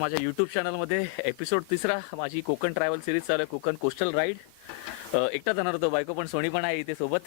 माझ्या यूट्यूब चॅनलमध्ये एपिसोड 3 माझी कोकण ट्रॅव्हल सिरीज चालू आहे. Konkan coastal ride. एकटा जाणार होतो, बायको पण सोनी पण आहे इथे सोबत.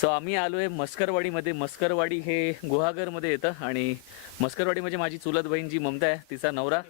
सो आम्ही आलो आहे मस्करवाडीमध्ये. मस्करवाडी हे गुहागरमध्ये येतं आणि मस्करवाडी म्हणजे माझी चुलत बहीण जी ममता आहे तिचा नवरा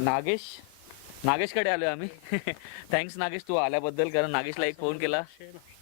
नागेशकडे आलो आहे आम्ही. थँक्स नागेश तू आल्याबद्दल, कारण नागेशला एक फोन केला.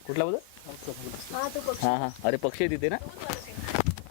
कुठला बद्दल? हां हां, अरे पक्षी आहे तिथे ना.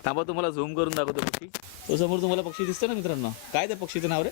थांबा तुम्हाला झूम करून दाखवतो पक्षी. तो समोर तुम्हाला पक्षी दिसतो ना मित्रांनो. काय त्या पक्षीचं नाव रे?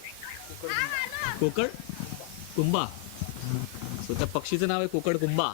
कोकड कुंबा. सो त्या पक्षीचं नाव आहे कोकड कुंबा.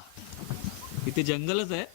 इथे जंगलच आहे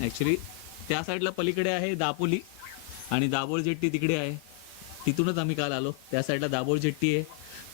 ॲक्च्युली. त्या साईडला पलीकडे आहे दापोली आणि दाभोळ जेट्टी तिकडे आहे. तिथूनच आम्ही काल आलो. त्या साईडला दाभोळ जेट्टी आहे,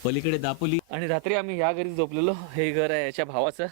पलीकडे दापोली. आणि रात्री आम्ही ह्या घरी झोपलेलो. हे घर आहे याच्या भावाचं.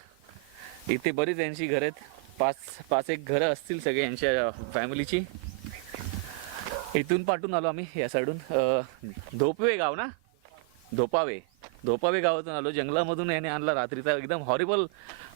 इथे बरीच यांची घरं आहेत. पाच एक घरं असतील सगळे यांच्या फॅमिलीची. इथून पाठवून आलो आम्ही या साईडून. धोपवे गाव ना, धोपावे गावातून आलो. जंगलामधून याने आणला रात्रीचा. एकदम हॉरिबल.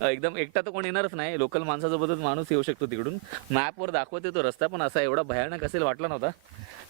एकदम एकटा तर कोण येणारच नाही. लोकल माणसासोबतच माणूस येऊ शकतो तिकडून. मॅपवर दाखवते तो रस्ता, पण असा एवढा भयानक असेल वाटला नव्हता.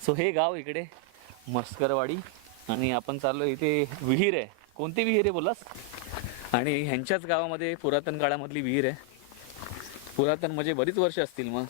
सो हे गाव इकडे मस्करवाडी. आणि आपण चाललो. इथे विहीर आहे. कोणती विहीर आहे बोलास? आणि ह्यांच्याच गावामध्ये पुरातन काळामधली विहीर आहे. पुरातन म्हणजे बरीच वर्ष असतील. मग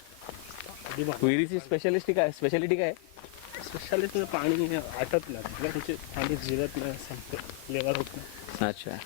विहिरीची स्पेशालिटी काय स्पेशालिस्ट पाणी आटत नाही, पाणी जिरत नाही, लेवल होत नाही. अच्छा,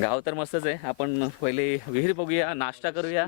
गाव तर मस्तच आहे. आपण पहिले विहीर बघूया, नाश्ता करूया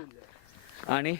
आणि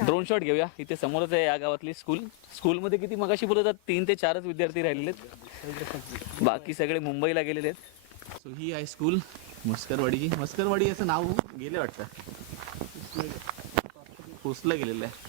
ड्रोन शॉट घेऊया. इथे समोरच आहे या गावातली स्कूलमध्ये किती मगाशी बोलतात 3 ते 4च विद्यार्थी राहिलेले आहेत. बाकी सगळे मुंबईला गेलेले आहेत. सो ही आहे स्कूल मस्करवाडीची. मस्करवाडी असं नाव गेले वाटतं, पोचला गेलेलं आहे.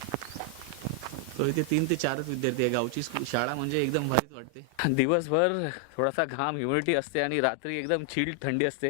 तो इथे 3 ते 4च विद्यार्थी आहे. गावची शाळा म्हणजे एकदम भारीच वाटते. दिवसभर थोडासा घाम, ह्युमिडिटी असते आणि रात्री एकदम चिल्ड थंडी असते.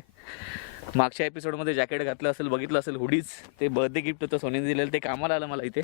मागच्या एपिसोडमध्ये जॅकेट घातलं असेल, बघितलं असेल, हुडीज. ते बर्थडे गिफ्ट होतं सोनीने दिलेलं, ते कामाला आलं मला. इथे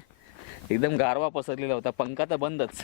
एकदम गारवा पसरलेला होता. पंखा तर बंदच.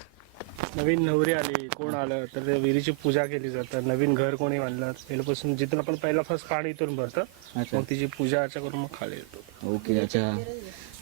नवीन नवरी आली, कोण आलं तर विहिरीची पूजा केली जाते. नवीन घर कोणी बांधलं पहिल्यापासून जिथून आपण पहिला फर्स्ट पाणी इथून भरतं, मग तिची पूजा अर्चा करून मग खाली येतो. ओके, अच्छा.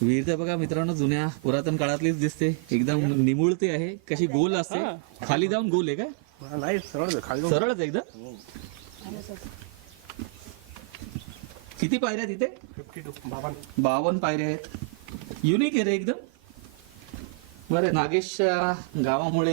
विहीर तर बघा मित्रांनो जुन्या पुरातन काळातलीच दिसते. एकदम निमुळते आहे. कशी गोल असते, खाली जाऊन गोल आहे का? नाही, सरळ खाली सरळच एकदम. किती पायऱ्या तिथे? 52 पायऱ्या आहेत. युनिक आहे रे एकदम. बरं,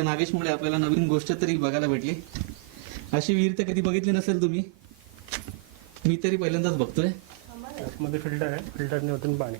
नागेशमुळे आपल्याला नवीन गोष्ट तरी बघायला भेटली. अशी विहीर तर कधी बघितली नसेल तुम्ही. मी तरी पहिल्यांदाच बघतोय. मध्ये फिल्टर आहे, फिल्टरने होतं पाणी.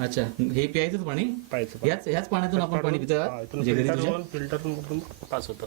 अच्छा, हे प्यायचंच पाणी? ह्याच पाण्यातून आपण पाणी पितो. फिल्टरमधून पास होतं.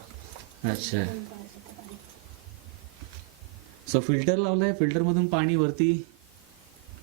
अच्छा, सो फिल्टर लावलाय. फिल्टर मधून पाणी वरती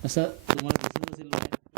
असं तुम्हाला दिसत असेल.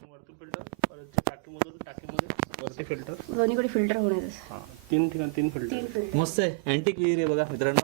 वरतून फिल्टर, परत टाकीमध्ये वरती फिल्टर, दोन्हीकडे फिल्टर होण्याचं. 3 ठिकाणी 3 फिल्टर. मस्त आहे. अँटिक विहीर आहे बघा मित्रांनो.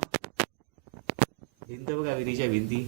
भिंत बघा, विहिरीच्या भिंती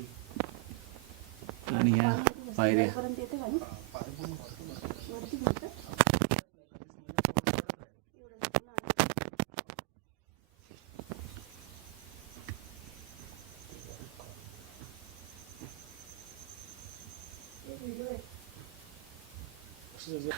आणि ह्या पायऱ्या.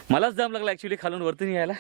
मलाच जाम लागला ऍक्च्युली खालून वरतून यायला.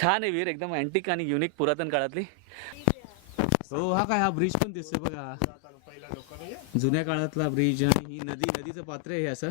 छान आहे विहीर, एकदम अँटिक आणि युनिक पुरातन काळातली. हो, हा काय, हा ब्रिज पण दिसतोय बघा, जुन्या काळातला ब्रिज. आणि ही नदीचं पात्र आहे. असं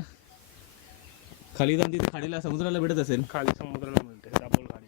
खाली जाऊन तिथे खाडीला समुद्राला भेटत असेल. खाली समुद्राला मिळते दापोल खाडीला.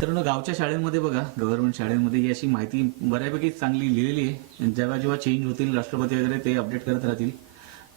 तर गावच्या शाळेमध्ये बघा, गव्हर्नमेंट शाळेमध्ये ही अशी माहिती बऱ्यापैकी चांगली लिहिलेली आहे. जेव्हा जेव्हा चेंज होतील राष्ट्रपती वगैरे ते अपडेट करत राहतील.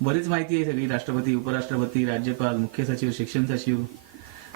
बरीच माहिती आहे सगळी. राष्ट्रपती, उपराष्ट्रपती, राज्यपाल, मुख्य सचिव, शिक्षण सचिव,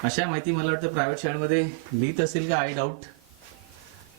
अशा माहिती मला वाटतं प्रायव्हेट शाळेमध्ये लिहित असेल का, आय डाऊट.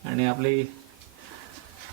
आणि आपले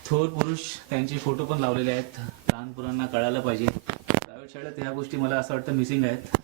थोर पुरुष त्यांचे फोटो पण लावलेले आहेत. लहान मुलांना कळायला पाहिजे. प्रायव्हेट शाळेत ह्या गोष्टी मला असं वाटतं मिसिंग आहेत.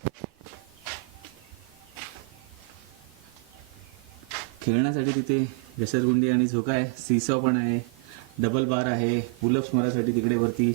खेळण्यासाठी तिथे घसरगुंडी आणि झोका आहे. सीसॉ पण आहे. डबल बार आहे. पुलअप्स मारायसाठी तिकडे वरती.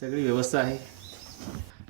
सगळी व्यवस्था आहे.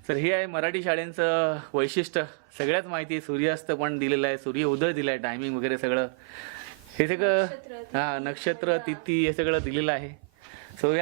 तर हे आहे मराठी शाळेंचं वैशिष्ट्य. सगळ्याच माहिती, सूर्यास्त पण दिलेलं आहे, सूर्य उदय दिला आहे, टायमिंग वगैरे सगळं, हे सगळं हां नक्षत्र तिथी हे सगळं दिलेलं आहे. सो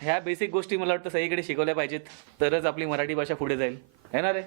ह्या बेसिक गोष्टी मला वाटतं सगळीकडे शिकवल्या पाहिजेत, तरच आपली मराठी भाषा पुढे जाईल, है ना रे?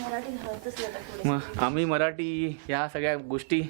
मराठी हळतच नाही आता पुढे. मग आम्ही मराठी ह्या सगळ्या गोष्टी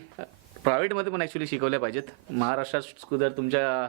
प्रायव्हेटमध्ये पण ॲक्च्युली शिकवल्या पाहिजेत. महाराष्ट्रात जर तुमच्या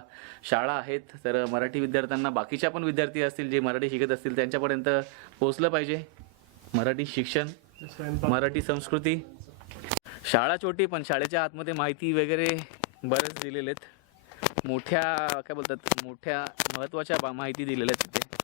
शाळा आहेत तर मराठी विद्यार्थ्यांना, बाकीच्या पण विद्यार्थी असतील जे मराठी शिकत असतील त्यांच्यापर्यंत पोचलं पाहिजे मराठी शिक्षण, मराठी संस्कृती. शाळा छोटी पण शाळेच्या आतमध्ये माहिती वगैरे बरेच दिलेले आहेत. मोठ्या काय बोलतात, मोठ्या महत्त्वाच्या माहिती दिलेल्या आहेत तिथे.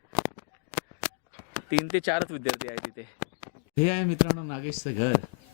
3 ते 4च विद्यार्थी आहेत तिथे. हे आहे मित्रांनो नागेशचं घर,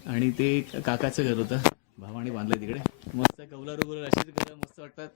आणि ते काकाचं घर होतं, भावाने बांधलंय तिकडे. मस्त कौलारू गुलर अशीच घरं मस्त वाटतात.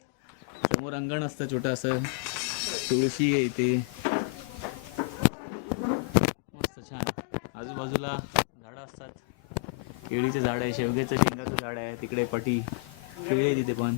समोर अंगण असतं छोटं असं, तुळशी आहे इथे, मस्त छान. आजूबाजूला झाडं असतात, केळीचं झाड आहे, शेवग्याचं शेंगाचं झाड आहे, तिकडे पटी केळी आहे तिथे पण,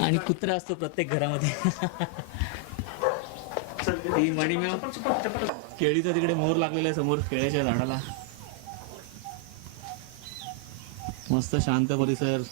आणि कुत्रा असतो प्रत्येक घरामध्ये. ही मणिमेव केळीचा तिकडे मोर लागलेला आहे समोर केळ्याच्या झाडाला. मस्त शांत परिसर,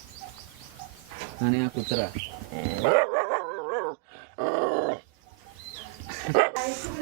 आणि हा कुत्रा.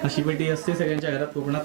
अशी पेटी असते सगळ्यांच्या घरात कोकणात.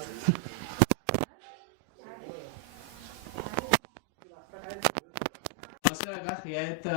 मस्त का? हे आहेत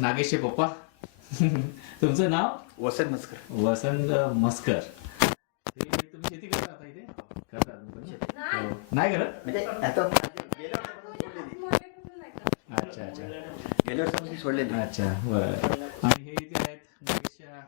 नागेशचे पप्पा. तुमचं नाव? वसंत मस्कर. वसंत मस्कर. तुम्ही शेती करता आता इथे? करतात नाही करत? म्हणजे आता अच्छा अच्छा, गेल्या वर्षापासून सोडलेली. अच्छा बरं. आणि हे इथे आहेत नागेशच्या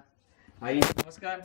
आई. नमस्कार.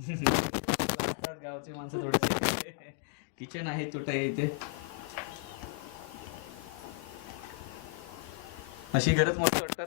असतात गावची माणसं थोडेसे. किचन आहे छोटं आहे इथे. अशी घरच मस्त वाटतात.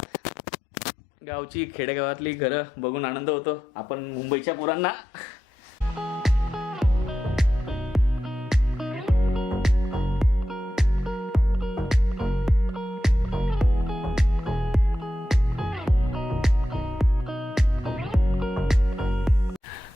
गावची खेडेगावातली घरं बघून आनंद होतो. आपण मुंबईच्या पोरांना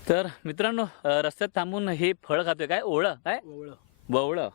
तर मित्रांनो रस्त्यात थांबून हे फळ खातोय. काय ओळं? काय बवळं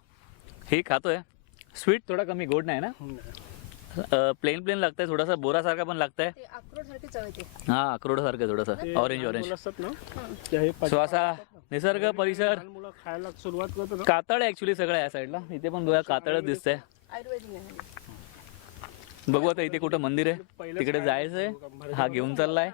हे खातोय. स्वीट थोडा कमी, गोड नाही ना, प्लेन प्लेन लागतंय, थोडासा बोरासारखा पण लागतंय. ते अक्रोडसारखे चव येते. हा अक्रोडासारखं थोडंसं ऑरेंज ऑरेंज. असतात ना, सो असा निसर्ग परिसर. मुलं खायला सुरुवात करतात ना. कातळ ऍक्च्युली सगळं या साईडला. इथे पण बघा कातळच दिसतंय. आयुर्वेदिक आहे. बघू आता इथे कुठं मंदिर आहे, तिकडे जायचंय. हा घेऊन चाललाय,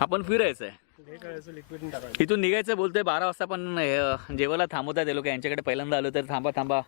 आपण फिरायचंय. लिक्विड टाकायचं. इथून निघायचं बोलतोय 12 वाजता, पण जेवायला थांबवतात ते लोक. यांच्याकडे पहिल्यांदा आलो तर थांबा थांबा,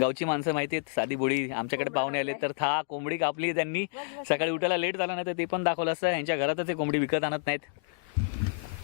गावची माणसं माहिती आहेत, साधी बुडी. आमच्याकडे पाहुणे आले तर कोंबडी कापली त्यांनी. सकाळी उठायला लेट झाला नाही तर ते पण दाखवलं असतं. यांच्या घरातच ते कोंबडी विकत आणत नाहीत.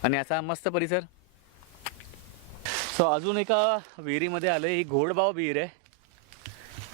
आणि असा मस्त परिसर. सो अजून एका विहिरीमध्ये आलं. ही घोडबाव विहीर आहे,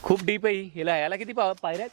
खूप डीप आहे ही. याला किती पायऱ्या आहेत?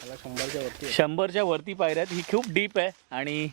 त्याला 100च्या वरती. 100च्या वरती पायऱ्या आहेत. ही खूप डीप आहे. आणि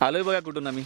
आलोय बघा कुठून आम्ही.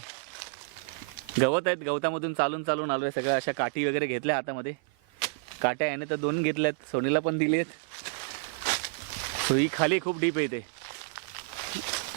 गवत आहेत, गवतामधून चालून चालून आलोय. सगळ्या अशा काठी वगैरे घेतल्या हातामध्ये. काट्या याने तर 2 घेतल्यात, सोनीला पण दिलेत. सो ही खाली खूप डीप आहे. इथे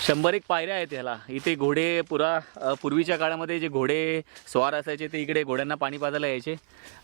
100 पायऱ्या आहेत ह्याला. इथे घोडे पूर्वीच्या काळामध्ये जे घोडे स्वार असायचे ते इकडे घोड्यांना पाणी पाजायला यायचे.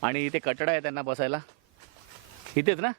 आणि इथे कटडा आहे त्यांना बसायला. इथेच ना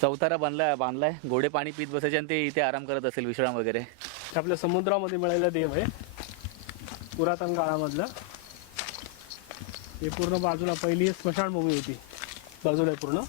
चौथारा बांधलाय. घोडे पाणी पीत बसायचे आणि ते इथे आराम करत असेल, विश्राम वगैरे. आपल्या समुद्रामध्ये मिळालेला देव आहे, पुरातन काळामधला. हे पूर्ण बाजूला पहिली स्मशानभूमी होती, बाजूला पूर्ण.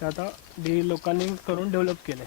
ते आता लोकांनी करून डेव्हलप केलंय.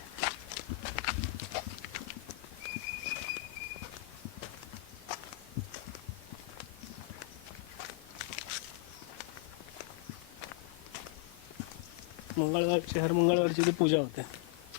हर मंगळवारची ती पूजा होते.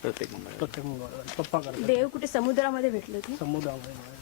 प्रत्येक मंगळ. प्रत्येक मंगळवार पप्पा करतात. देव कुठे समुद्रामध्ये भेटले होते? समुद्रामध्ये मिळालं.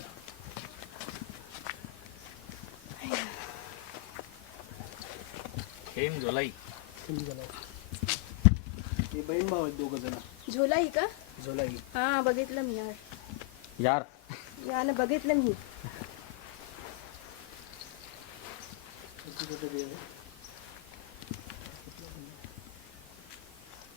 हेम झोलाई. हे बहीण भाऊ आहेत 2 जण. झोलाई का? झोलाई. हा बघितलं मी यार. यानं बघितलं मी.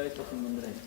27 पासून बंद राहील.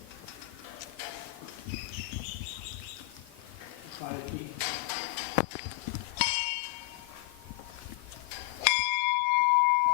पालखी.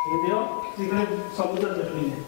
हे देव तिकडे समुद्रात भेटलेले आहे.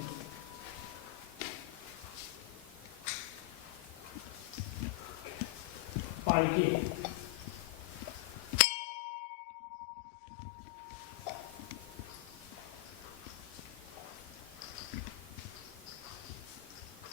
पालखी.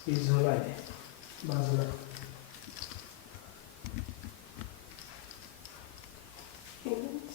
ही झोला आहे बाजूला.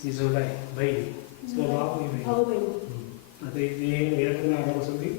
ही झोला आहे बहिणी. भाऊ ही बहीण. भाऊ बहीण. आता इथे निरंतर आल्यापासून ती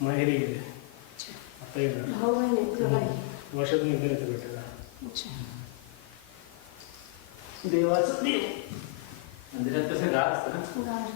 माहेरी गेली. आता येणार भाऊ बहीण झोला आहे. वर्षातून एकदा येते भेटायला. अच्छा. देवाचं देव. मंदिरात कसं गार असतं ना. गार.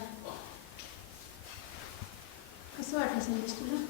कसं वाटलं संदेश तुला?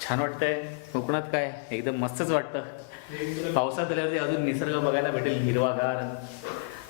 छान वाटतंय. कोकणात काय एकदम मस्तच वाटतं. पावसात आल्यावरती अजून निसर्ग बघायला भेटेल हिरवागार.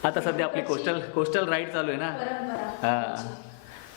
आता सध्या आपली कोस्टल राईड चालू आहे ना. परंपरा. हां,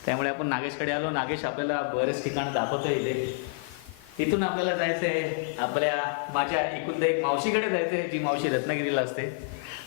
त्यामुळे आपण नागेशकडे आलो. नागेश आपल्याला बरेच ठिकाण दाखवतोय इथे. इथून आपल्याला जायचं आहे माझ्या एकूण एक मावशीकडे जायचं आहे, जी मावशी रत्नागिरीला असते.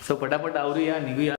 सो पटापट आवरूया, निघूया.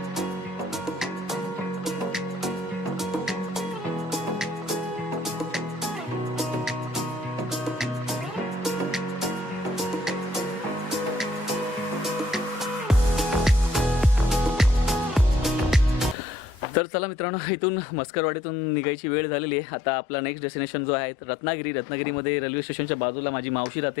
तर चला मित्रांनो, इथून मस्करवाडीतून निघायची वेळ झालेली आहे. आता आपला नेक्स्ट डेस्टिनेशन जो आहे रत्नागिरीमध्ये रेल्वे स्टेशनच्या बाजूला माझी मावशी राहते.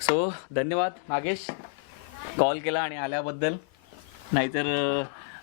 सो धन्यवाद नागेश, कॉल केला आणि आल्याबद्दल. नाहीतर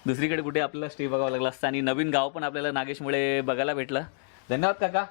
दुसरीकडे कुठे आपल्याला स्टे बघावं लागला असतं. आणि नवीन गाव पण आपल्याला नागेशमुळे बघायला भेटलं. धन्यवाद काका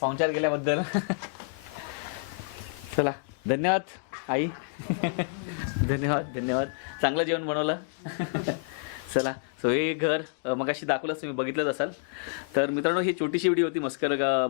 पाहुणचार केल्याबद्दल. चला धन्यवाद आई. धन्यवाद. चांगलं जेवण बनवलं. चला. सो हे घर मगाशी दाखवलंच, तुम्ही बघितलंच असाल. तर मित्रांनो, ही छोटीशी व्हिडिओ होती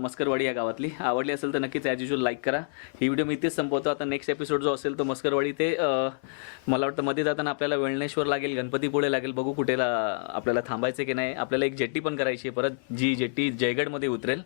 मस्करवाडी या गावातली. आवडली असेल तर नक्कीच ॲज युजल लाईक करा. ही व्हिडिओ मी इथेच संपवतो. आता नेक्स्ट एपिसोड जो असेल तो मस्करवाडी ते मला वाटतं मध्ये जाताना आपल्याला वेळणेश्वर लागेल, गणपतीपुळे लागेल. बघू कुठेला आपल्याला थांबायचं की नाही. आपल्याला एक जेट्टी पण करायची आहे परत, जी जेट्टी जयगडमध्ये उतरेल.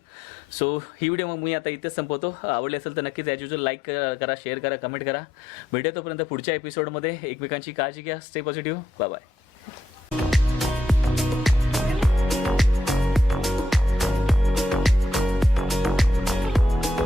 सो ही व्हिडिओ मग मी आता इथेच संपवतो. आवडली असेल तर नक्कीच ॲज युजल लाईक करा, शेअर करा, कमेंट करा. भेटूया तोपर्यंत पुढच्या एपिसोडमध्ये. एकमेकांची काळजी घ्या. Stay positive. Bye bye.